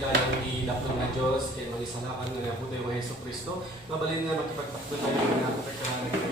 pangayda ng idapon nga Diyos, kaya mag-isalakan nga po tayo mga Yeso Kristo, mabalin nga makipagtakbo tayo nga pagkakaroon kayo.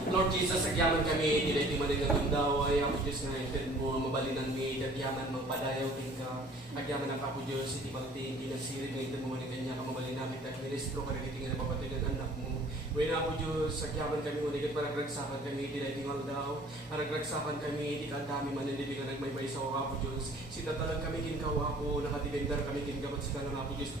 Lord Jesus, agyaman kami, nila iti maning nagundaw, ay ako Diyos na intend mo, mabalinan mi, agyaman magpadayaw din ka, agyaman ang kapo Diyos, iti pagtiin, kinasirid nga intend mo maning kanya, kamabalin namin, at ministro, karagiti nga napapatigan anak mo. When ako Diyos, agyaman kami, uligat paragragsakan kami, nila iti ngaldaw, paragragsakan kami, iti kadami manindili nga nagmaybay sa kapo Diyos, sitatalag kami kinkawa ko, nakatigandar kami kinkapat sa talang kapo Diyos,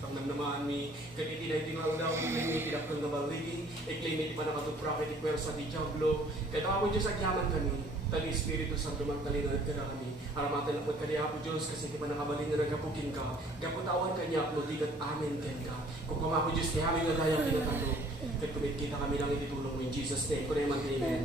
pagnamnamaan mi, kaniti na iti ngaldaw, iklaim iti dakton na baligi, iklaim iti panakatupra, iti pwersa di Diablo, kaya ako Diyos, agyaman kami, tali Espiritu Santo magtalinod ka na kami, aramatan lang kanya ako Diyos, kasi di pa nakabalin na nagkapukin ka, kaputawan kanya, ludigat amin ka, kung ako Diyos, di aming nadayang pinatalo, kaya kumikita kami lang ititulong mo in Jesus' name, kung naman amen.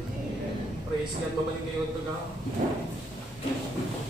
Praise God, mabalik kayo ito ka.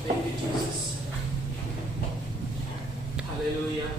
Thank you, Jesus. Hallelujah.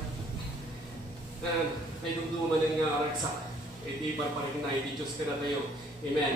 Ay dumduman ng ragsak. Iti parparin na, iti Diyos ka na tayo. Amen.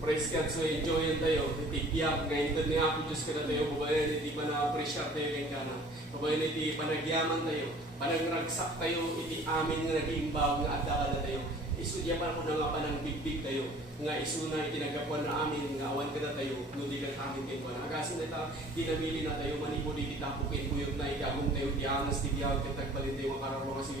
Praise God. So enjoyin tayo. Iti biyak. Ngayon ni Apo Diyos ka na tayo. Babayan, iti panappreciate tayo kayong kana. Babayan, iti panagyaman tayo. Panagragsak tayo. Iti amin nga nag-iimbaw nga adaka na tayo. Isudya pa ko na nga pa ng bigbig tayo. Nga isuna itinagapuan na amin, nga awan ka na tayo, nudigan amin kayo pa. Agasin na ta, dinamili na tayo, manipo di tapukin, kuyog na ikagong tayo, diangas, tibiyag, katagbalin tayo, makaramo kasi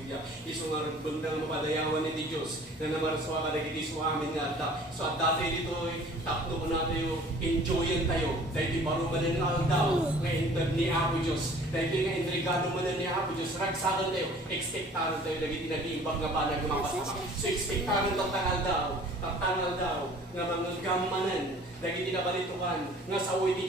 bigya. Iso nga bundang mapadayawan ni Diyos, na namaraswa ka na kitiso amin nga ata. So at dati dito, takno mo na tayo, enjoyin tayo. Dahil di baro man ng aldaw, nga intag ni Apo Diyos. Dahil di nga intrigado man ni Apo Diyos, ragsakan tayo, expectaran tayo, lagi tinagiimbag nga pa na gumapasama. So expectaran tatangal daw, nga mga gamanan, dahil tinabalitukan, nga saway ni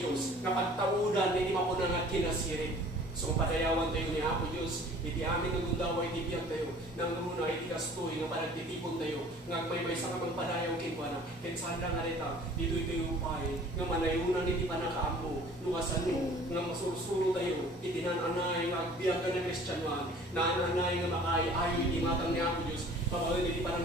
Diyos, nga pagtaudan, hindi mapunan nga kinasirit. So padayawan tayo ni Apo Diyos, iti amin ng gundaway, iti biyang tayo, nang muna iti kastoy, nga panagtitipon tayo, nga may sa kamang padayaw kinpa na, kensanda nga rita, dito ito upay, nga manayunan iti panakaambo, nukasan mo, nga masursuro tayo, iti nananay, nga agbiyak ka ng Kristyanuan, nananay nga makaayayo, iti matang ni Apo Diyos, pagawin iti parang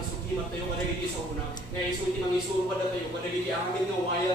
sukimat tayo, kadagiti sa una, nga iso iti mangisuro pa na tayo, kadagiti amin nga waya,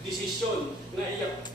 desisyon nga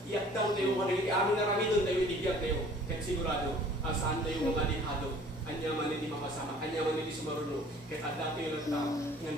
iyak daw tayo, kadagiti amin na ramidon tayo, itibiyak tayo, kahit sigurado, saan tayo mga lihado, anya man hindi makasama, anya man hindi sumaruno, kahit at dati yung nagtao, nga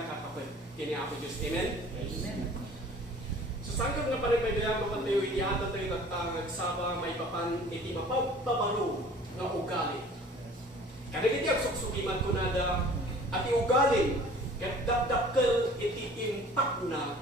nakakapal, kini Apo Diyos, amen? Amen. So saan ka nga panagpagayang mapan tayo, itihata tayo nagsaba, may papan, iti mapagpabaro nga ugali. Kadagiti ang suksukiman ko na da, at iugaling, kahit dakdakkel, iti impact na,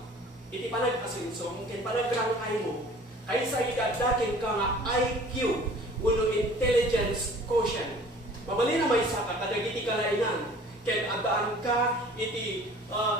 iti panag-asensong, kahit panagrangay mo, kaysa idadakin ka nga IQ, uno intelligence quotient. Mabali na may saka, kadagiti kalainan, kahit adaan ka, iti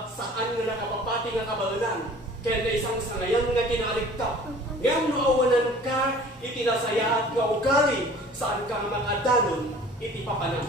saan nga nakapapati nga kabalan, kahit na isang sangayan nga kinaligta. Ngayon nuawanan ka, iti nasayaat nga ugali, saan ka makadanon, iti papanam.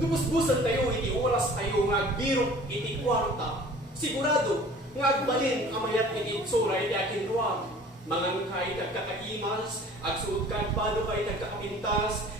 Lubos-busan tayo, iti oras tayo, nga birok, iti kwarta. Sigurado, nga agbalin, amayat iti itsura, iti akin ruwag. Mangan ka iti nagkakaimas, agsuot ka, agpado ka iti nagkakapintas,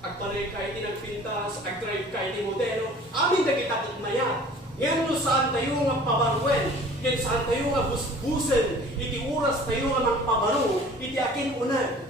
agpalay ka iti nagpintas, agdrive ka iti modelo. Amin na kita maya. Ngayon saan tayo nga pabarwen, yan saan tayo nga busbusen, iti oras tayo nga magpabaro, iti akin unad.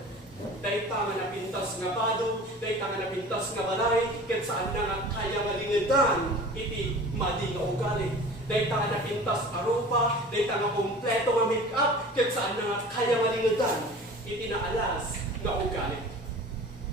Dahil tanga na pintas nga bado, dahil tanga na pintas nga balay, kahit saan na nga kaya malingadan, iti mali nga ugali. Dahil tanga na pintas arupa, dahil tanga kompleto nga make-up, kahit saan na nga kaya malingadan, iti naalas nga ugali.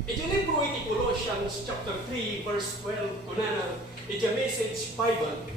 Iti libro iti Colossians chapter 3 verse 12 kunana, iti Message Bible,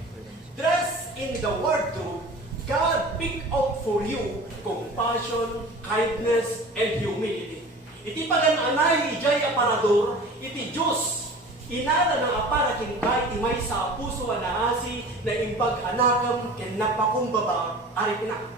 dress in the wardrobe God pick out for you compassion, kindness, and humility. Iti pagan-anay, ijay aparador, iti Diyos, inala ng aparakin ka, iti may sa puso anaasi, na imbag anakam, ken napakumbaba, arik na.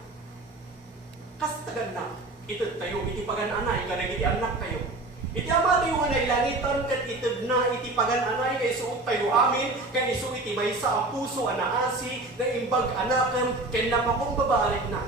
Kastagan na, ito tayo, iti pagan-anay, kanag iti anak tayo. Iti ama tayo nga nailangitan, kat itid na, iti pagan-anay, kay suot tayo amin, kan iso iti may sa puso anaasi, na imbag anakam, ken napakumbaba, arik na.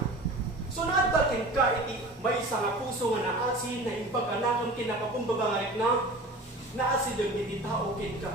So naadakin ka, iti may isang puso nga naasin na impag-anakam kinapakumbabarik na naasin lang iti tao kin ka.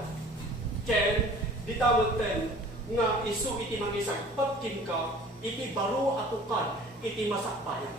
Ken, di tawag ten, nga isu iti mangisagpat kin ka, iti baro atukan, iti masakpayan.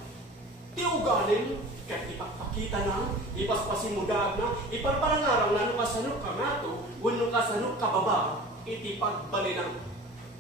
Ti ugaling, ket ipakita na, ipaspasimudad na, iparparangaraw na nukasanok ka nga to, wano kasanok ka baba, iti pagbalinang.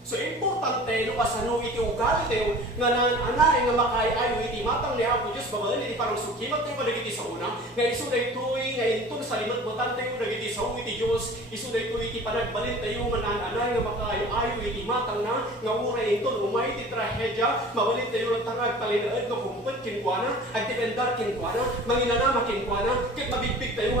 So importante no kasano iti ugali tayo nga nananay nga makaayayo iti matang ni Apo Diyos babalan iti parang sukimat tayo kadagiti sa una nga iso daytoy nga ito sa limat botan tayo kadagiti sa iti Diyos iso daytoy iti panagbalin tayo nga nananay nga makaayayo iti matang na nga uray ito umay iti trahedya mabalin tayo ng tarag talinaad nga kumpet kinkwana at dependar kinkwana manginanama kinkwana ket mabigbig tayo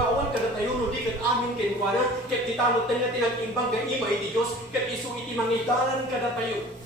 nga awan kada tayo no di ket amin kinkwana ket ditamot tayo nga tinag-imbang nga ima iti Diyos ket iso iti mangidala kada tayo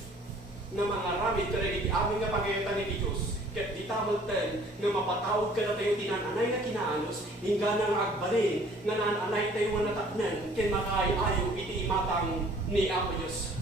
nga mga ramid kada iti amin nga pagayatan iti Diyos ket ditamolten nga mapatawag kada tayo tinananay na kinaanos hingga na nga agbalin nga nananay tayo nga nataknen ken makaayayo iti imatang ni Apo Diyos.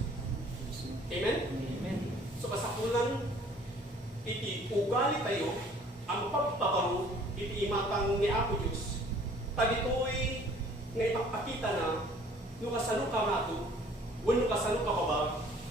Amen? Amen. So kasapulan iti ugali tayo ang pagpaparo iti imatang ni Apo Diyos tagitoy nga ipakita na no kasano ka mato wano kasano ka pa ba,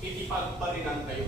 iti pagbalinan kayo.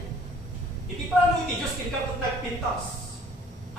Iti paano iti Diyos kinkatot nagpintas.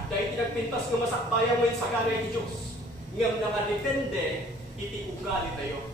At dahil tinagpintas nga masakbayang may sagana iti Diyos. Ngam nakadepende, iti ugali tayo.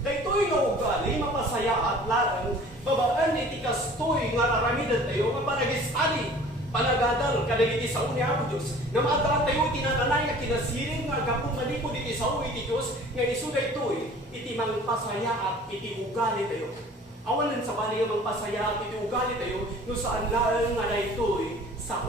Dahil to'y nga ugali, mapasaya at larang, babaan iti kastoy nga naramidan tayo, nga panagistali, panagadal, kadagiti sa uni Apo Diyos. Na maadaan tayo iti nananay nga kinasiring nga gapong malikod iti sa iti Diyos, nga isuday to'y, iti mangpasaya at iti ugali tayo. Awalan sa bali nga mangpasaya at iti ugali tayo, no saan laan nga na ito'y sa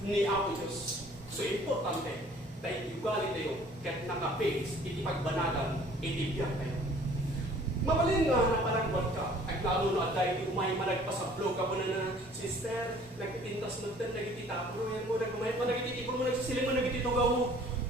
ni Apo Diyos. So importante, dahil iti ugali tayo, kahit nakapix, iti pagbanagan, iti biyak tayo. Mabalin nga na paranggot ka, at lalo na dahil umay managpasablog ka mo na sister, nagtitintas mo din, nagtitapro, yan mo, nagkumayat mo, nagtitipro mo, nagsisiling mo, nagtitugaw mo,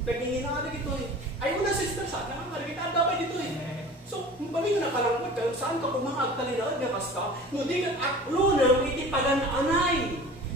nagingina ka na dito eh. Ayaw na sister, saan na ka, nagtitanda dito eh. So, mabalin nga na paranggot ka, saan ka kumahag talinaad nga kasta, no di ka aklo na iti pagananay,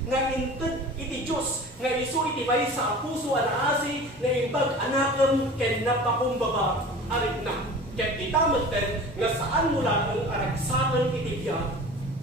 nga inted iti Diyos, nga iso iti bay sa puso anaasi, na imbag anakam ken napakumbaba, arit na. Kaya ditamot din nga saan mula ang aragsaman iti biyak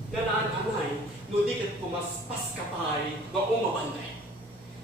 nga naan-anay no di kat kumaspas kapay nga umabanday.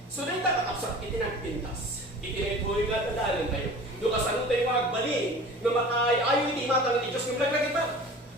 So dahil tatakapsat iti nagpintas, iti nagpuloy nga tadalan tayo. No kasano tayo magbalin nga makaayayo iti matang iti Diyos ng laglagitan.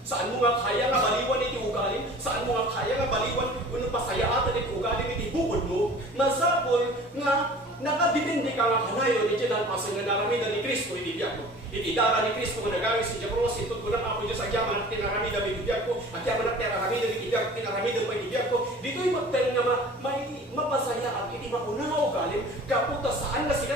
Saan mo nga kaya nga baliwan iti ugalin? Saan mo nga kaya nga baliwan kung pasayaatan iti ugalin iti bukod mo? Masapol nga nakadipindi ka nga kanayon iti dalpasan nga naramidan ni Kristo iti biyak mo. Iti dara ni Kristo nga nagawin si Jabros, itod ko na Apo Diyos, agyaman at tinaramida may bibiyag ko, agyaman at tinaramida may bibiyag, tinaramida may bibiyag ko. Dito'y magtang nga may mapasaya at iti makunaw galim, kaputa saan na sila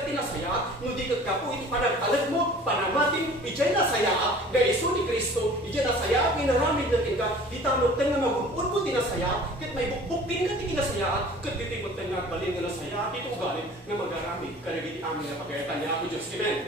tinasaya, no di kapu iti panagtalag mo, panamating, ijay nasaya, gaiso ni Kristo, ijay nasaya, pinaramid natin ka, di tamot nga magunpun mo tinasaya, kat may bukbukin ka tinasaya, kat dito'y magtang nga balin nga nasaya, ito galim, nga magaramid, kanagiti amin na pagayatan niya Apo Diyos. Amen.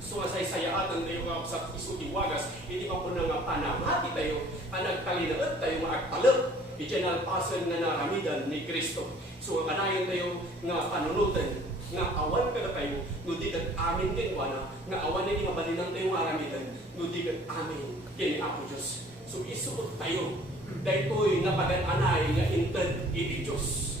So masay-sayaan tayo nga sa isuti wagas, hindi pa po na nga panamati tayo, panagtalinaad tayo, maagtalap, i-general pasan na naramidan ni Kristo. So kanayan tayo nga panunutan, nga awan ka na tayo, no di kat amin kinwana, nga awan na di mabalinan tayo maramidan, no di kat amin kini Apo Diyos. So isuot tayo, dahil to'y nga pagan-anay nga inted iti Diyos.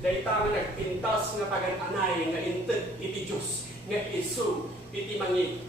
Dahil tayo nagpintas nga pagan-anay nga inted iti Diyos, nga iso, iti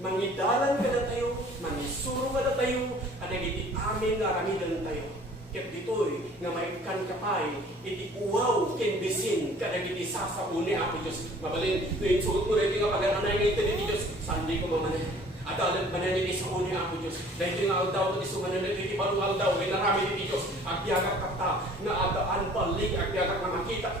mangidalan ka na tayo, mangisuro ka na tayo, kanang iti amin nga ramidan tayo. Ket ditoy nga maikan kapay, iti uwaw ken bisin, kanang iti sasapuni Apo Diyos. Mabalin, no insuot mo rin nga pag-anay nga iti Diyos, sandi ko mamanay. Adalat manan iti sa uni Apo Diyos. Dahil nga aldaw, iti sumanan iti balong aldaw, ginarami iti Diyos, agbiagak kapta, na adaan balik, agbiagak na makita,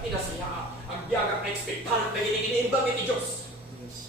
tinasaya, agbiagak na ekspektan, naginimbang iti Diyos.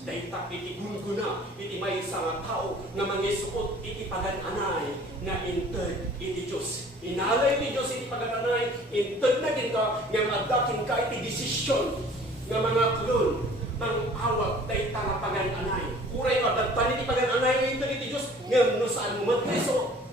Dahil iti gunguna, iti may isang tao na mangisuot iti pagan-anay na inted iti Diyos. Inalay iti Diyos iti pagan-anay, inted na ginka, nga madakin ka iti desisyon nga mga klon, ng awag tayo nga pagan-anay. Kuray ka, dagpan iti pagan-anay na inted iti Diyos, nga no saan mo matreso,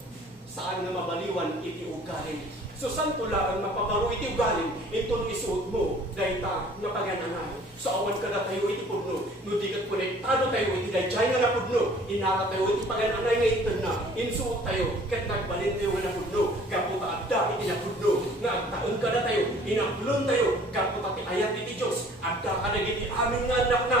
saan nga mabaliwan iti ugalin. So saan pula ang mapaparo iti ugalin, itong isuot mo, dahil ta nga pagan-anay. So awan ka na tayo iti pudno, no di kat konektado tayo iti dayjay nga na pudno, inara tayo iti pagan-anay nga itan na, insuot tayo, kat nagbalin tayo nga na pudno, kaputa adda iti na pudno, nga agtaon ka na tayo, inaplon tayo, kaputa ti ayat iti Diyos, adda ka kadagiti amin nga anak na,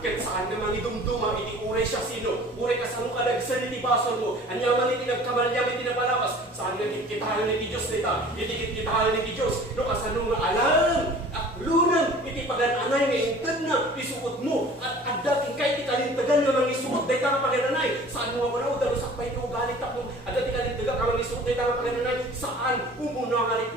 ket saan nga mangidumduma, iti uray siya sino, uray kasano kadagsan iti basol mo, anyaman iti nagkamalyam iti napalawas, saan nga kitahan iti Diyos nita, iti kitahan iti Diyos, no kasano nga alam, aklunan, iti pagananay nga intad na, isuot mo, at dating kay iti kalintagan nga mangisuot, day tanga pagananay, saan mo nga manaw, dalusakpay iti ugalit ako, at dati kalintagan ka mangisuot, day tanga pagananay, saan umuna nga rin,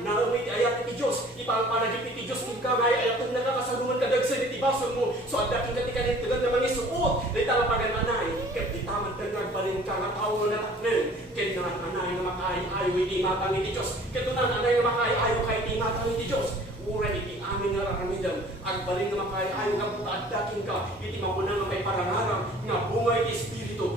naamay iti ayat iti Diyos, ipangpanagip iti Diyos, ika nga ayat na nakasaluman kadagsan iti basol mo, so at dating kati kalintagan na mangisuot, day tanga pagananay, ket di taman ka nagbalin ka nga tao na nataknen, ket nga anay nga makaay-ayo iti matang iti Diyos, ket unan anay nga makaay-ayo kay iti matang iti Diyos, uray iti amin nga raramidam, agbalin nga makaay-ayo nga puta at dating ka, iti mapuna nga may parangarang, nga bunga iti Espiritu,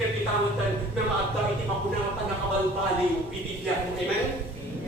ket itamatan na maadda iti mapuna nga nakabalbaliw iti biyak. Amen?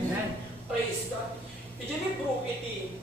Amen. Praise God. Iti libro iti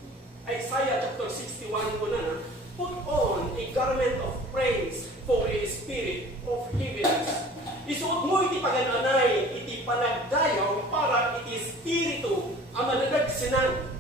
Isaiah chapter 61 ko na, put on a garment of praise for a spirit of heaviness. Isuot mo iti pagananay, iti panagdayaw para iti Espiritu ang manadagsinan.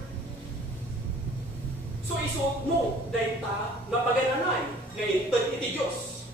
So isuot mo dahil ta na pagananay ngayon iti Diyos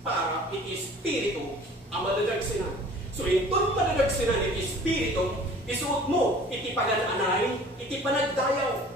para iti Espiritu ang madadagsinan. So itong madadagsinan iti Espiritu, isuot mo iti pagananay, iti panagdayaw.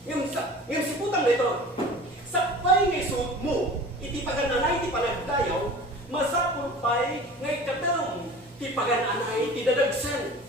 Ngayon si putang nito, sapay nga isuot mo iti pagananay, iti panagdayaw, masapul pa'y ngay katang iti pagananay, iti dadagsan.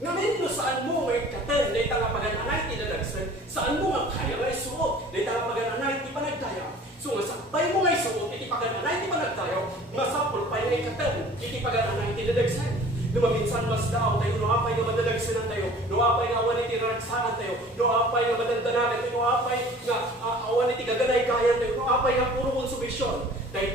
Ngayon no saan mo ngay katang na itang pagananay, iti dadagsan, saan mo nga kaya nga isuot na itang pagananay, iti panagdayaw. So nga sapay mo nga isuot, iti pagananay, iti panagdayaw, masapul pa'y ngay katang iti pagananay, iti dadagsan. Lumaminsan mas daw tayo, nuapay nga madadagsanan tayo, nuapay nga awan iti raragsangan tayo, nuapay nga madandanagan tayo, nuapay nga awan iti gaganay-gayan tayo, nuapay nga puro konsumisyon. Dahil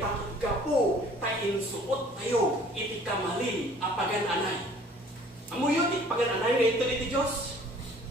takot ka po, tayo insuot tayo, iti kamali, apagananay. Amo yun, iti pagananay nga ito iti Diyos.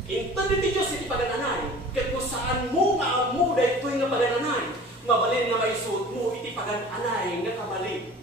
Ito iti Diyos, iti pagananay. Kat kung saan mo nga amo, dahil ito'y nga pagananay, mabalin nga maisuot mo, iti pagananay nga kamali.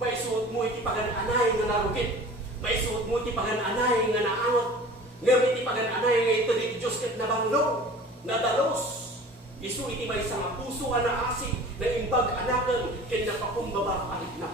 Maisuot mo, iti pagananay nga narugit. Maisuot mo iti pagananay nga naangot. Ngayon iti pagananay nga ito iti Diyos ket nabanglo, nadalos. Isu iti may nga puso nga naasig, na imbag anakan, ket nakakumbaba anak na.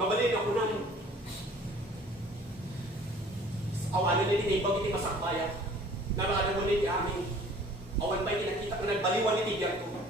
Mabalin ako namin. Awanan iti imbag iti masakbayan. Nalaala mo iti amin. Awan ba'y kinakita ko nagbaliwan iti biyan ko.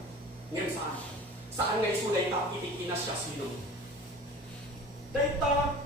Ngayon saan? Saan nga isulay ka iti kinas siya sino? Dahil ta,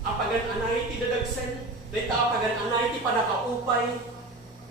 apagan-anay ti dadagsen, dahil ta apagan-anay ti panakaupay,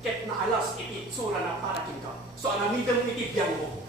ket na alas iti itsura na parating ka. So anamidam iti biyan mo.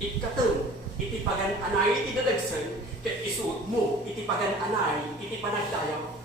Ikateng, iti pagan-anay ti dadagsen, ket isuot mo, iti pagan-anay, iti panagdayaw.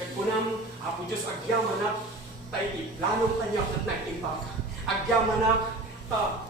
Ket kunam, Apo Diyos, agyamanak, ta iti planong tanyak at nagtimbag. Agyamanak, ta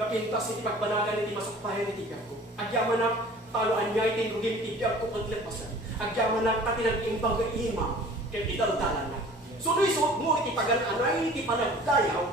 napintas iti pagbanagan iti masukpayan iti biyan ko. Agyamanak, taluan niya itin rugin tibiyag ko paglepasan. Agyaman na katinag-imbang ga ima, kaya idaldalan na. So, isuot mo, iti pagananay, iti panagdayaw,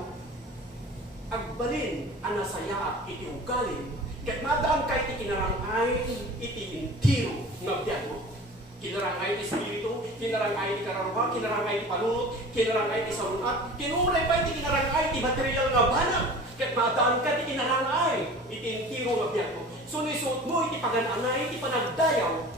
agbalin, anasaya, iti ugalin, kaya madaan ka iti kinarangay, iti intiro, ngabyan mo. Kinarangay iti Espiritu, kinarangay iti kararwa, kinarangay iti panunot, kinarangay iti sarunat, kinuray pa iti kinarangay, iti material nga banang, kaya madaan ka iti kinarangay, iti intiro, ngabyan mo. So, isuot mo, iti pagananay, iti panagdayaw,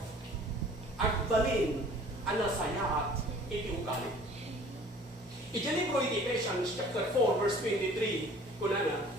agbalin, anasaya, iti ugali. Iti libro iti Ephesians chapter 4, verse 23, kunana,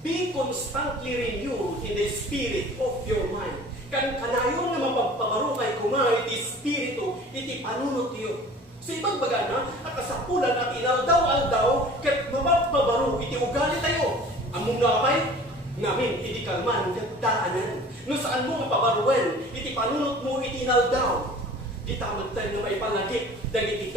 be constantly renewed in the spirit of your mind. Kan kanayon nga mapagpabaro kay kumay, iti spiritu, iti panunot yun. So, ibang bagana, at kasapulan at inaldaw-aldaw, kat mapagpabaro, iti ugali tayo. Among napay, ngamin, iti kalman, gagdaanan. No saan mo mapabaruan, iti panunot mo, iti inaldaw. Di tamad tayo na maipalagip, dahil iti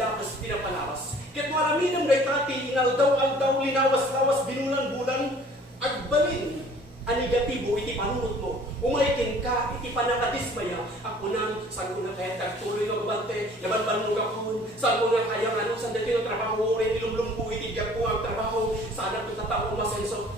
dapas pinapalawas. Kaya't marami ng daytati, inaldaw-aldaw, linawas-lawas, binulan-bulan, agbalin. Ang negatibo, iti panunot mo. Umaikin ka, iti panakadismaya. Ako nang, saan ko na kaya tagtuloy na babante, laban-ban mong gakon, saan ko na kaya nga, saan dati ng trabaho, rin, ilumlumpo, iti diyak ko ang trabaho, saan ako tatao masenso.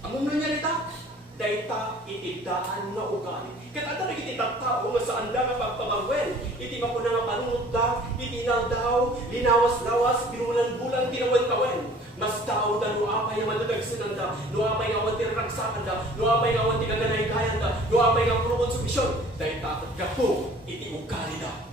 Ang nangyarita, dayta itidaan na ugali. Kaya ata nagiti tao nga saan da nga pagpabarwen, iti mapuna nga panunod da, iti inaldaw, linawas-lawas, binulan-bulan, tinawan-tawan. Mas tao da, no apay nga madagagsinan da, no apay nga wanti ragsakan da, no apay nga wanti kaganay-gayan da, no apay nga pro-consumption, dahil tatat gapo, iti ugali da.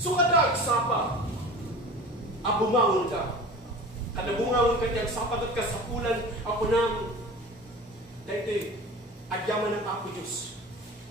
So kadag sapa, abumangon ka. Kada bungaon ka dyan, sapagat kasapulan ako nang dahil agyaman ng Apo Diyos.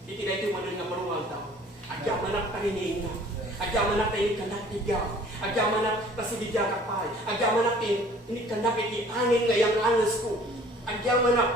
Iti dahil manan nga maruwal daw. Agyaman ng taninin na. Agyaman ng tayo kanak igaw. Agyaman ng tasilidya kapay. Agyaman ng kanak iti angin ngayang anas ko. Agyaman ng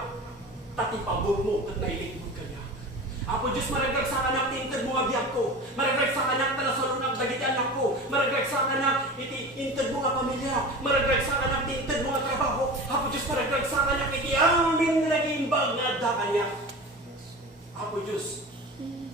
tatipabog mo at nailigod kaya. Apo Diyos, maraglag sa kanak tintad mo abiyag ko. Maraglag sa kanak talasalunag dagiti anak ko. Maraglag sa kanak iti intad mo nga pamilya. Maraglag sa kanak tintad mo nga trabaho. Apo Diyos, maraglag sa kanak iti amin naging bag na da kanya. Apo Diyos,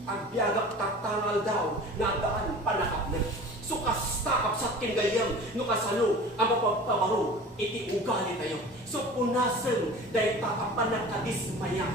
ang biyagak tatangal daw na daan panakap na. So kastakap sa kinggayang no kasano ang mapapabaro iti ugali tayo. So punasan dahil takapan na kadismaya.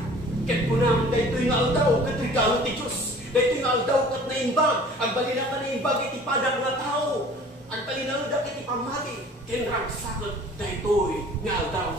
Ket punam dahil ito'y nga aldaw kat regalo ti Diyos. Dahil ito'y nga aldaw kat naimbag. Ang balina ka naimbag iti padag na tao. Ang talinaldag iti pamati. Kenragsakot dahil ito'y nga aldaw.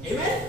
Amen?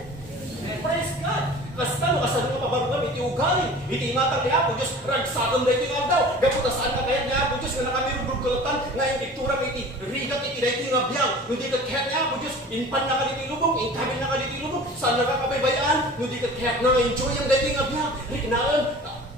Praise God! Kasta no kasano nga pabarugam iti ugali. Iti imatang ni Apo Diyos. Ragsakot dahil ito'y nga aldaw. Gaputa saan ka kaya ni Apo Diyos nga nakamirugog kalatan nga yung ikturang iti rigat iti dahil ito'y nga biyang. Hindi ka kaya ni Apo Diyos. Inpan na ka diti lubong. Intamin na ka diti lubong. Saan na ka kabaybayaan. Hindi ka kaya na enjoy ang dahil ito'y nga biyang. Rikinaan.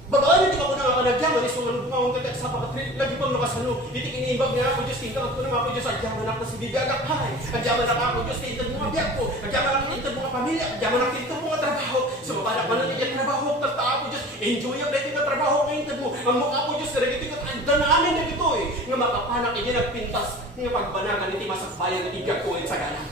Babaan iti ka po na nga kanagyaman. Iso nga nung kagat sa pakat. Lagi pang nakasano. Iti kiniimbag ni Apo Diyos. Tingkang ako ng Apo Diyos. Agyaman ako si bibiyagakay. Agyaman ako Apo Diyos. Tintad mo nga biyag ko. Agyaman ako tintad mo nga pamilya. Agyaman ako tintad mo nga trabaho. So mabanak man natin yung trabaho. Tata Apo Diyos. Enjoy ang dahil nga trabaho. Ngintad mo. Ang mga Apo Diyos. Karagiti ka tanda namin na ito eh. Nga makapanak iti nagpintas. Nga pagbanagan iti masakbayan iti biyag ko sa gana.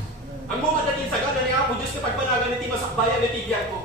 Ang mga dating sa gana ni Apo Diyos. Nga pagbanagan iti masakbayan iti biyag ko.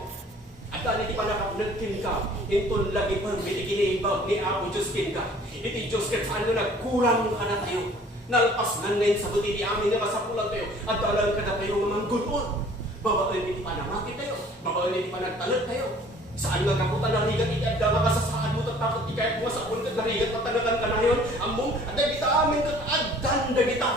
At dahil iti panakap nagkinka, itong lagi pang bitikinimbag ni Apo Diyos kinka. Iti Diyos kat saan na nagkurang ka na tayo. Nalpas na ngayon sa buti di amin na masapulan tayo. At dalang ka na tayo ng gunon. Babaan iti panamaki tayo. Babaan iti panagtalag tayo. Saan nga kaputan na rigat iti adda nga kasasaan mo tapos di kahit mga sapon kat narigat matanagan ka na yun. Among at dahil kita amin kat addan da kita.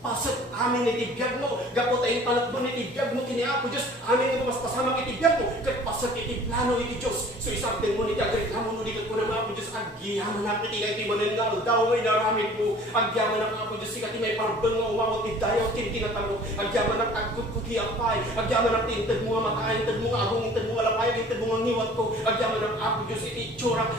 Pasat amin itibiyag mo. Gapot ay panatbon itibiyag mo kini Apo Diyos. Amin ito mas pasamang itibiyag mo. Kat pasat itiplano iti Diyos. So isang din mo niti agreklamo no dikat ko na Apo Diyos. Agyaman na iti iti mananalo. Daw may naramit mo. Agyaman na Apo Diyos. Sikat may parbang nga umawat itayaw. Tintinatamo. Agyaman na agkut ko kiyakpay. Agyaman na tintad mo nga makain. Tintad mo nga agong. Tintad mo nga lapay. Tintad mo nga ngiwat ko. Agyaman na Apo Diyos iti itsura.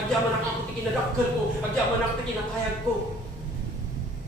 Agyaman na Apo iti kinadakkel ko. Agyaman na iti kinakayag ko.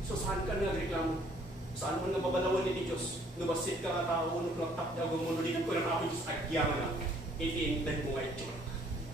So saan ka nga reklamo? Saan mo nababalawan ni Diyos? Nubasit ka nga tao, nuklaktak niya, gumunuligan ko ng Apo Diyos, agyaman na. Itiintad mo nga ito.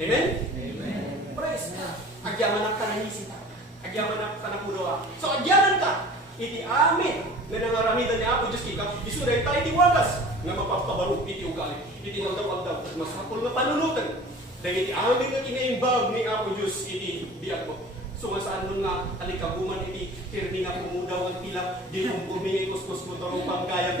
Amen? Amen. Praise God. Agyaman na ka na isita. Agyaman na ka na puloa. So agyaman ka. Iti amin. Na nangaramidan ni Apo Diyos kika. Isuday tayo iti wagas. Nga mapapabaro iti ugali. Iti nagdaw-agdaw. At masakol na panunutan. Dahil iti amin na kinaimbag ni Apo Diyos iti biyag mo. So nga saan nun nga alikabuman iti kirni nga pumudaw ang tila di mong kumingi kuskus mo tarong panggayang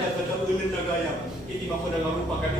dadadaunan na gayang iti mako na nga rupa kami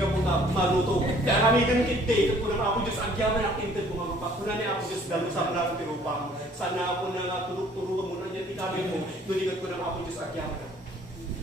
gaputa maluto kaya kami din kiti kung na Apo Diyos agyaman ang tintad mo nga rupa kuna ni Apo Diyos dalo sa mga ti rupa sana ako na nga tulog-turuan mo na niya tikamin mo nuligat ko ng Apo Diyos agyaman ang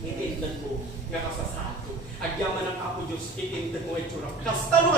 itintad mo nga kasasaan ko agyaman ng Apo Diyos itintad mo ay tsura kastalo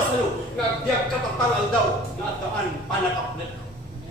nga agbyag katatangal daw nga daan panakap na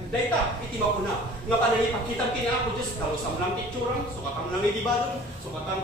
dayta, iti mo na. Nga panay ipakitang kina Apo Diyos, talo sa mga picturang, sukatang nang itibadon, sukatang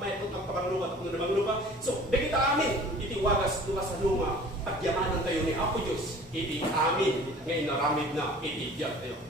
may putang kapanglupa, kung namang lupa. So, dagita amin, iti wagas lukas sa luma, at yamanan tayo ni Apo Diyos, iti amin, nga inaramid na, iti biyag tayo.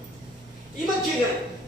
Imagine,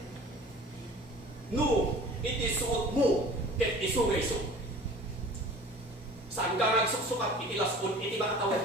no, iti suot mo, ket isugay-sug. Saan ka nagsuksukat, iti laspon, iti makatawan.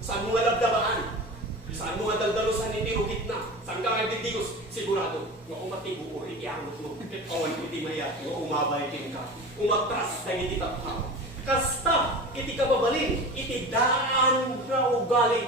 Saan mga labdabaan, saan mga daldalusan iti rukit na, saan ka nagdidigos, sigurado, nga umatigo o ikiangot mo, kawan iti mayat, nga umabay kin ka, umatras na iti tapang. Kasta, iti kababalin, iti daan na ugali,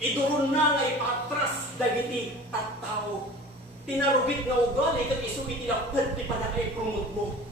iduron na nga ipatras na iti tattao. Tinarugit na ugali, kat iso iti lapad, ti panakay prumot mo.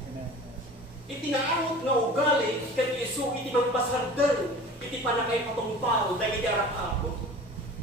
Itinaangot na ugali, kat iso iti magpasardal, iti panakay patungpal, dahil iti arap-apo.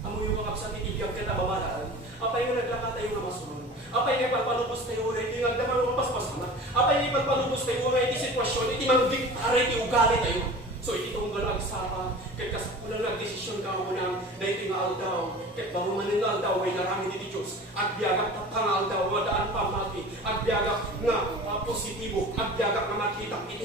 Amo yung kakapsat iti biyag ka na babalaan. Apay nga naglaka tayo nga masunod. Apay nga ipagpalubos tayo na iti nagdamang mapaspasamat. Apay nga ipagpalubos tayo na iti sitwasyon, iti magdiktara, iti ugali tayo. So iti itong galagsapa, kat kasapunan nagdesisyon ka mo na iti nga aldaw, kat barumanin nga aldaw, ay narami iti Diyos. Agbiagak tapang aldaw, wadaan pamati. Agbiagak nga positibo, agbiagak nga makita, iti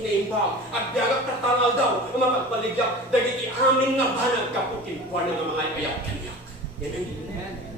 naimbang. Agbiagak tapang aldaw, nga magpaligyak, dagiti amin nga banag kapukin, kuha na nga mga ipayak kanyak. Amen.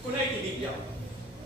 Kuna iti bibya,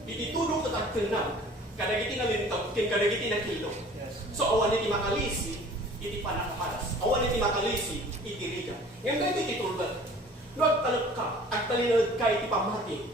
iti tulong katakil na, kadagiti na mintaw, kadagiti na kilo. So awan iti makalisi, iti panakapalas. Awan iti makalisi, iti riga. Ngayon iti tulbat. Nagtalak ka, at talinag ka iti pamati.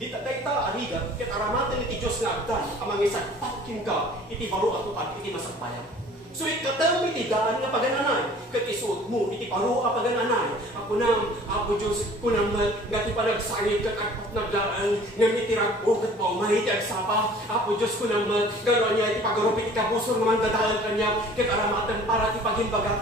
Dita ta ariga, ket aramatan iti Diyos nga agdan, amang isagpakin ka, iti baro atupan, iti masagbayan. So ikatang iti daan nga pagananay, ket isuot mo, iti baro a pagananay. Ako nang, Apo Diyos, kunang nga ti panagsangit ket agpat nagdaan, nga mitirag o ket maumay iti agsapa. Apo Diyos, kunang gano'n niya iti pagarupi iti kabusor nga mandadalan kanya, ket aramatan para ti pagimbaga.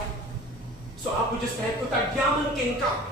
So Apo Diyos, kahit ko tagyaman king ka,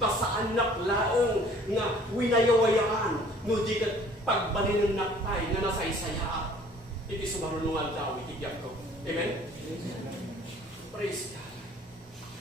tasaan naklaong nga winayawayaan, no di kat pagbanin ng nakpay na nasaysayaan. Iti sumarunungal daw, itibiyag ko. Amen? Praise God.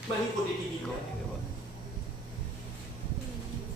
Manipod iti ko.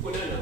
Kuna na,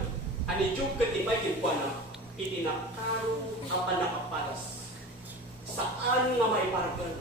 anijog katibay kinkuana, iti nakaro apan nakapalas. Saan nga may pargan?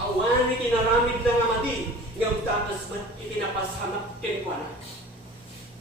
Awan iti naramid na nga madi, nga utakas man iti napasamak kinkuana.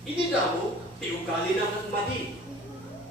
Iti damo, tiugali na kat madi.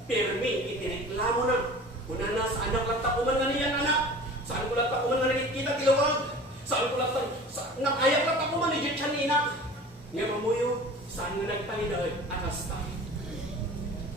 Permi, itiniklamo na. Kuna na, saan naglattakuman nga niyan, anak? Saan ko lattakuman nga nakikita tilawag? Saan ko nakayak lattakuman ni Jetchanina? Nga mamuyo, saan nga nagpahinahid? Akas tayo.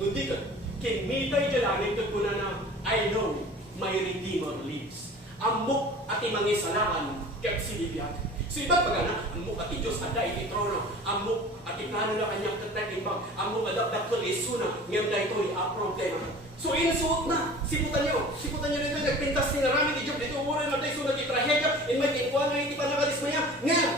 Nundi ka, kinmitay dyan ito kuna na, I know my Redeemer lives. Amok at imangisalakan, kaya sinibiyag. So iba pa gana, amok at Diyos at iti trono, amok at iplano na kanyang katakimbang, amok at dakdakol isuna, ngayon na ito'y problema. So insuot na, siputan nyo dito, nagpintas ni narami ni Job, dito umuran na tayo sunod itrahedya, in may kinkuha na iti pa nakalismaya, ngayon,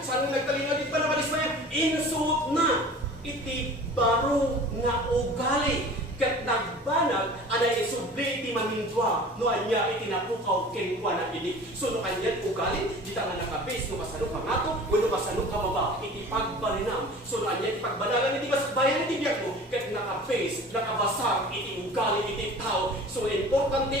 saan nagtalina iti pa nakalismaya, insuot na, iti baro nga ugali, kat nagbanag, anay isubli iti mamindwa, no anya iti napukaw kinkuha na ini. So no kanyan ugali, di nga nakabase, no kasano ka ngato, no kasano ka baba, iti pagbalinam. So no anya iti pagbanagan, iti bayan iti biyak mo, kat nakabase, nakabasag, iti ugali, iti tao. So importante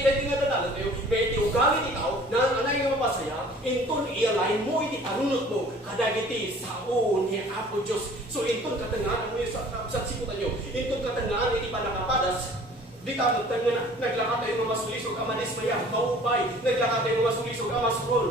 na iti nga dadalan tayo, kaya iti ugali iti tao, na anay nga mapasaya, inton i-align mo, iti tarunot mo, kadagiti sao ni Apo Diyos. So inton katangaan mo yung sa siputan nyo, inton katangaan iti panakapadas, di tayo naglakat tayo mga masulisog amanis maya, maupay, naglakat tayo mga masulisog amasrol.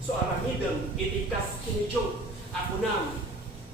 So aramidam, iti kas kinidyo, ako na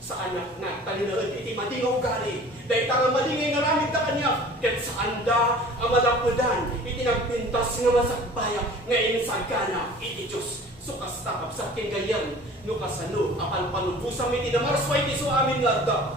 sa anak na talinaan, iti madingaw gali, dahil tangang malingay nga ramid na kanya, ket saan da ang malapudan, iti nagpintas nga masakbaya, nga insagana, iti Diyos. So kastakap sa kingayan, no kasano, apan palubusam iti namarsway ti so amin larda,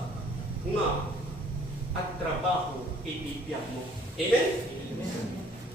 nga at trabaho itipiyag mo. Amen?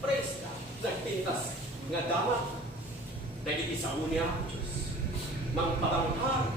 Praise God. Nagpintas nga dama, dahil iti sa unya, Diyos. Mangpabanghar,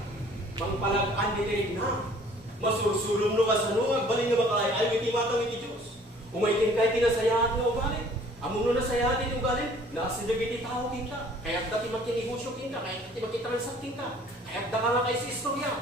mangpalagaan ditirig na, masursulong no kasano, agbaling nga makalay, ayaw iti matang iti Diyos. Umaitin kahit tinasayahat nga ugali. Among no nasayahat iti ugali, nasindag iti tao kinta. Kaya't dati makinigusyo kinta, kaya't dati makitransak kinta. Kaya't da ka nga kayo sa istorya.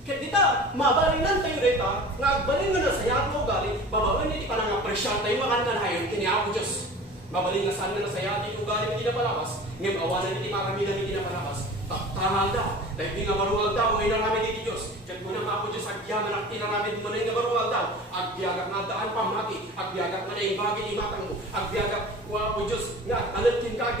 Kaya dita, mabalingan tayo rita, nga agbaling nga nasayahat nga ugali, mabalingan iti panang apresyal tayo, makan ka na hayon, kiniapo Diyos. Mabaling nga saan nga nasayahat iti ugali, hindi na palakas. Ngayon, awanan iti maraminan, hindi na palakas. Tangal daw, dahil di nga maruwag daw, ngayon na namin iti Diyos. Kaya kung naman po Diyos, agyaman at tinaramid mo na yung maruwag daw. Agbiyagak nga daan pamati, agbiyagak nga na yung bagay imatang mo. Agbiyagak, po Diyos, nga, alatin ka,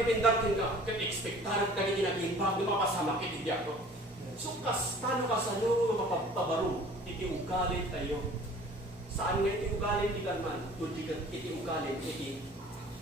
kitindartin ka. Kaya ekspektarat ka iti nag-imbag, napapasama kitibiyag ko. So, kastano ka sa nyo mapapabaro, iti ugalit tayo. Saan nga iti ugalit, iti kanman, iti ugalit, iti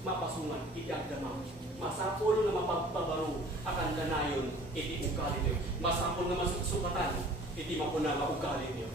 mapasungan, iti agdamang. Masapol na mapapabaro, akan kanayon, iti ugalit tayo. Masapol na masuksukatan, iti mapuna maugalit tayo.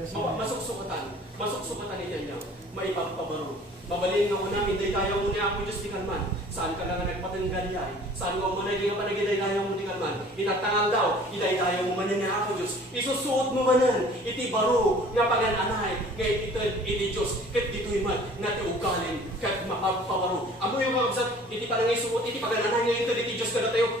Masuksukatan iti niya, may pagpabaro, Mabalin nga una, hindi kaya mo niya ako Diyos di kalman. Saan ka na nga nagpatanggalyay? Saan ka mo na hindi ka pa nag-iday kaya mo di kalman? Itatangal daw, iday kaya mo manin niya ako Diyos. Isusuot mo manan, iti baro, nga pagananay, kaya iti Diyos, kahit dito'y man, nga ti ugalin, kahit mapagpawaro. Amo yung kakabsat, iti parang isuot, iti pagananay ngayon ito, iti Diyos ka na tayo,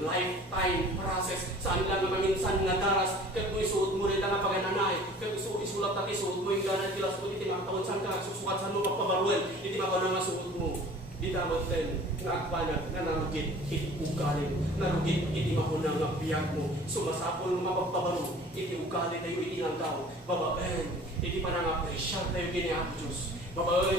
lifetime process. Saan lang nga minsan nga daras, kahit mo isuot mo rin nga pagananay, kahit isulat natin, isuot mo yung gana, tilas mo, iti mga taon, saan ka, susukat, saan mo magpabaruan, iti mga na nga suot mo. Di dapat din, nga agpanag, nga narugit, iti ugalin, narugit, iti mahunang nga biyag mo, sumasapol mapagpabaro, iti ugalin tayo, iti nanggaw, babaen, iti panang apresyar tayo kiniyak Diyos, babaen,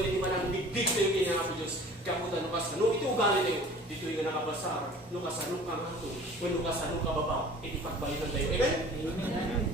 iti panang bigdig tayo kiniyak Diyos, kaputan no kasano, iti ugalin tayo, dito yung nakabasar, no kasano ka nga ito, no kasano ka baba, iti pagbalikan tayo. Amen? Amen.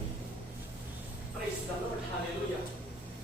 Praise the Lord, hallelujah.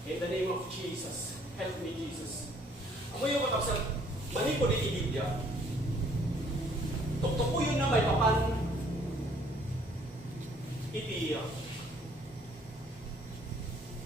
In the name of Jesus, help me Jesus. Ako yung kakabsat, mani ko dito Biblia. Tuktok ko yun na may papan iti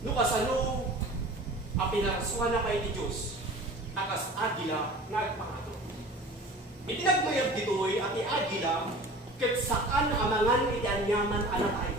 no kasano apinarasuhan na kay ti Diyos akas agila na agpangato. Iti nagmayag dito'y ati agila ket saan amangan iti anyaman anatay.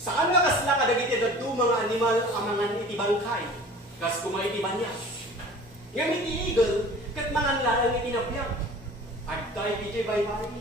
Saan nga kasla kadagiti dadto mga animal amangan iti bangkay kas kumay iti banyas. Ngayon iti eagle, kat mga lalang itinabiyag. Agtay iti baybay,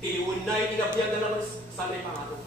tiliwan na itinabiyag na naman sa may pangato.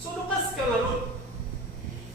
So lukas ka nga ron,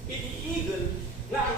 iti eagle, nga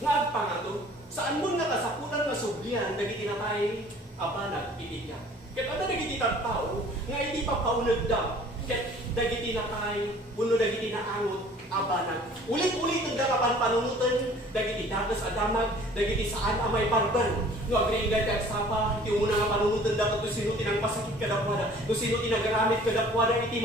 agpangato, saan mo nakasaputan nga sublihan, nagiti na tayo, abanag iti niya. Kat ano nagiti tagtao, nga iti papaunag daw, kat dagiti na tayo, puno dagiti na angot, abanag. Ulit-ulit ang darapan panunutan, dagiti dagas adamag, dagiti saan amay parban. No agreengay kag sapa, iti una nga panunutan dapat kung sino tinang pasakit kadakwada, kung sino tinagaramit kadakwada iti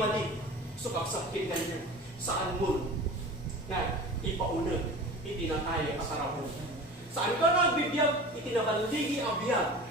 mali. So kapsakit ganyan, saan mo na ipaunag, iti na tayo kasarapon. Saan ka na agbibiyag, iti nabaligi abiyag.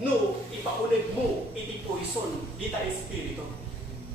No, ipaunag mo, iti poison, dita espiritu.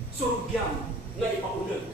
Surugyam na ipaunag,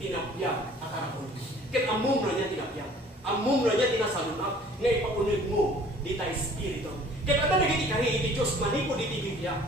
tinapyag akarapon. Ket amom na niya tinapyag. Amom na niya tinasalunap nga ipaunag mo dita espiritu. Ket ada nagiti kari iti Dios manipod iti Biblia.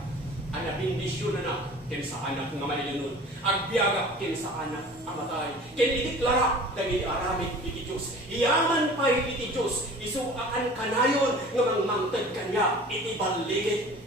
Ana bendisyon na ken sa anak nga manilunod. Agbiaga ken sa anak amatay. Ken ideklara dagiti aramid iti Dios. Iyaman pa iti Dios isu akan kanayon nga mangmangted kanya iti baligid.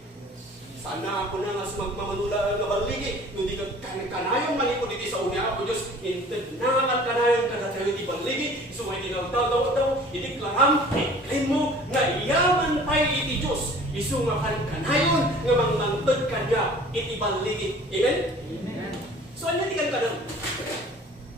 Sana ako na nga magmamanula nga baligi, hindi ka kanayon manipod iti sa unya ako Diyos, inted na nga kanayon kada tayo iti baligi, sumay tinagdaw, idiklaram, iklaim mo, nga iyaman pa'y iti Diyos, isu nga kanayon nga mangmangtod kanya iti baligi. Amen? Amen. So, anya tikan ka lang?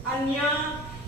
Anya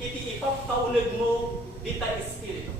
iti ipaptaunag mo dita espiritu.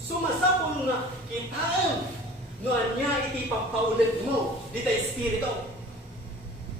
Sumasapol nga kitaan noan niya iti pampaunag mo dita espiritu.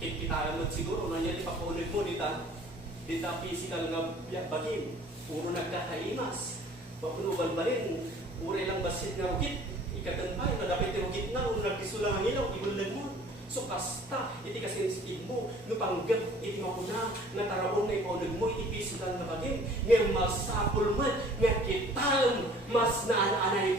Kita mo siguro noan niya iti pampaunag mo dita physical nga bagim. Puro nagkakaimas. Papuno balbalin. Puro lang basit nga rugit. Ikatanbay. Kadapit rugit na. Kung nagkisulang ang ilaw, ibulag mo. So kasta, iti kasensitive mo, no panggap, iti mapuna, na tarawon na ipaunag mo, iti physical na bagay, ngayon masapul man, nga kitaan, mas naan-anay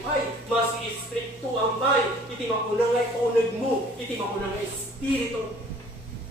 pay, mas istrikto ang bay, iti mapuna nga ipaunag mo, iti mapuna nga espiritu.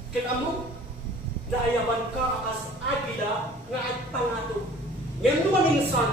Kaya mo, naayaban ka akas agila, nga agpangato. Ngayon lumaminsan,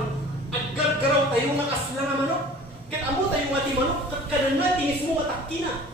aggargaraw tayo nga kasla nga manok. Kaya mo tayo nga ti manok, kat kanan na, tinis mo matakki na.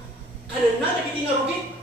Kanan na, nagiti nga rugit.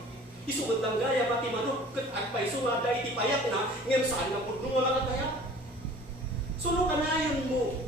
Isugot lang gaya, pati manok, kat agpaiso nga dahil itipayak na, ngayon saan nga pudno nga makatayak. So, no kanayon mo,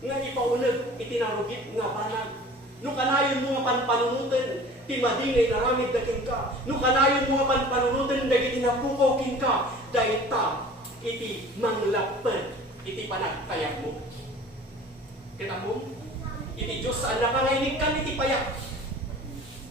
nga ipaunag, itinarugit nga panag. No kanayon mo nga panpanunutan, timadingay naramid dakin ka. No kanayon mo nga panpanunutan, dagiti napukaw kin ka, dahil ta, iti manglapad, iti panagtayak mo. Kita mo? Iti Diyos, saan na kangainig ka, iti payak.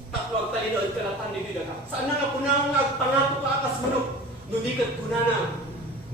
Tatwag talinood ka na tandi ka. Saan na nga punang agpangato ka akas manok? Nudikat kunana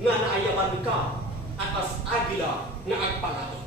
nga naayaman ka akas agila nga agpangato.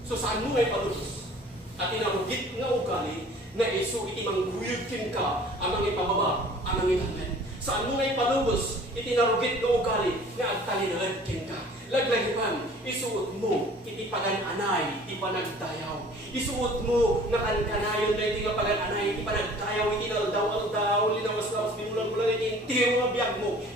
So saan mo ngay palubos? At inarugit nga ugali na iso iti mangguyugkin ka amang ipababa, amang itangan. Saan mo ngay palubos? Itinarugit nga ugali nga agtalinood kin ka. Laglagipan, isuot mo, iti pagan-anay, iti panagdayaw. Isuot mo, nakan-kanayon na iti pagan-anay, iti panagdayaw, iti naldaw-aldaw, linawas-lawas, binulang-bulang, iti intiro nga biyag mo.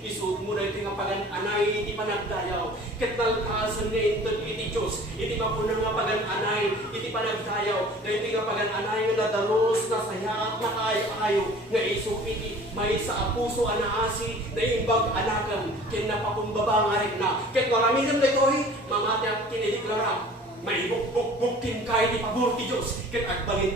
Isuot mo na iti pagan-anay, iti panagdayaw. Ket nalkasan nga iti Diyos, iti mapuna nga pagan-anay, iti panagdayaw, na iti nga pagan-anay nga nadalos, nasaya at nakayo-ayo, nga iso iti may sa puso anaasi, na imbag anakan, ken napakumbaba nga rin na. Ket marami nga ito mamati at kinideklara, may buk-buk-bukin ka iti pabor ti Diyos, ket agbangin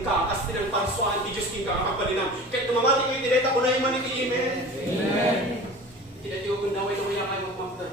ka, kas tinang parsuan ti Diyos king kakapagpalinam. Ket mamati ko itineta ko na iman iti amen. Amen. Tinatiyo kung naway na kaya kayo magmamda.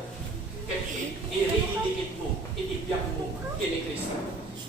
Ket i-rededicate mo, itibyak mo, kini Kristo.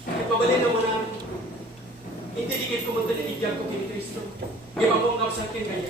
Ket mabalin naman na, indidikit ko mo ito itibyak ko kini Kristo. Iba kong kapsakin kaya.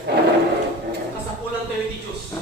Kasapulan tayo ti Diyos,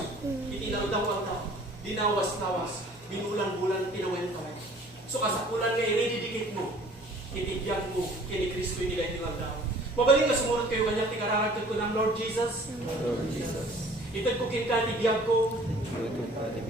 itinaldaw-aldaw, dinawas-lawas, binulan-bulan, pinawen ka. So kasapulan nga, i-rededicate mo, itibyak mo, kini Kristo, hindi kayo tinaldaw. Mabalin nga sumunod kayo kanya, tikararagtag ko ng Lord Jesus. Lord Jesus. Itag ko kin ka, tibiyag ko.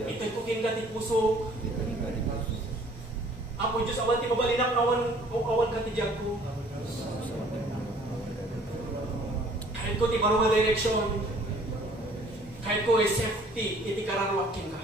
Itag ko kin ka, ti puso. Apo Diyos, awan ti mabalinak, awan ka tibiyag ko. Kahit ko ti barong nga direksyon. Kahit ko safety, iti kararwakin ka.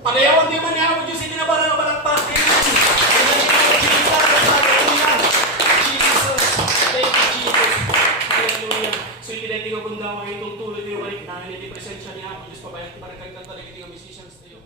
Padayawan di man niya ako Diyos, hindi na ba nga balakpakin? Jesus, thank you Jesus. Hallelujah. So ikiniti ko kung daw ay itong tuloy niyo balik namin, iti presensya niya ako Diyos, pabayat, parang kagkanta lang iti nga musicians tayo.